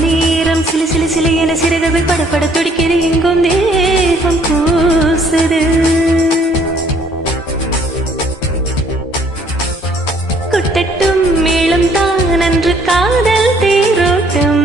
நேரம் சிலு சிலு சிலு என சிறகுகள் படப்பட துடிக்கிறது, எங்கும் தேகம் கூசுது. குட்டட்டும் மேளம் தான் அன்று காதல் தேரோட்டம்.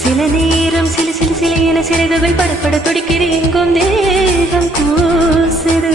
சில நேரம் சிலு சிலு சிலு என சிறகுகள் படப்பட துடிக்கிறது, எங்கும் தேகம் கூசுது.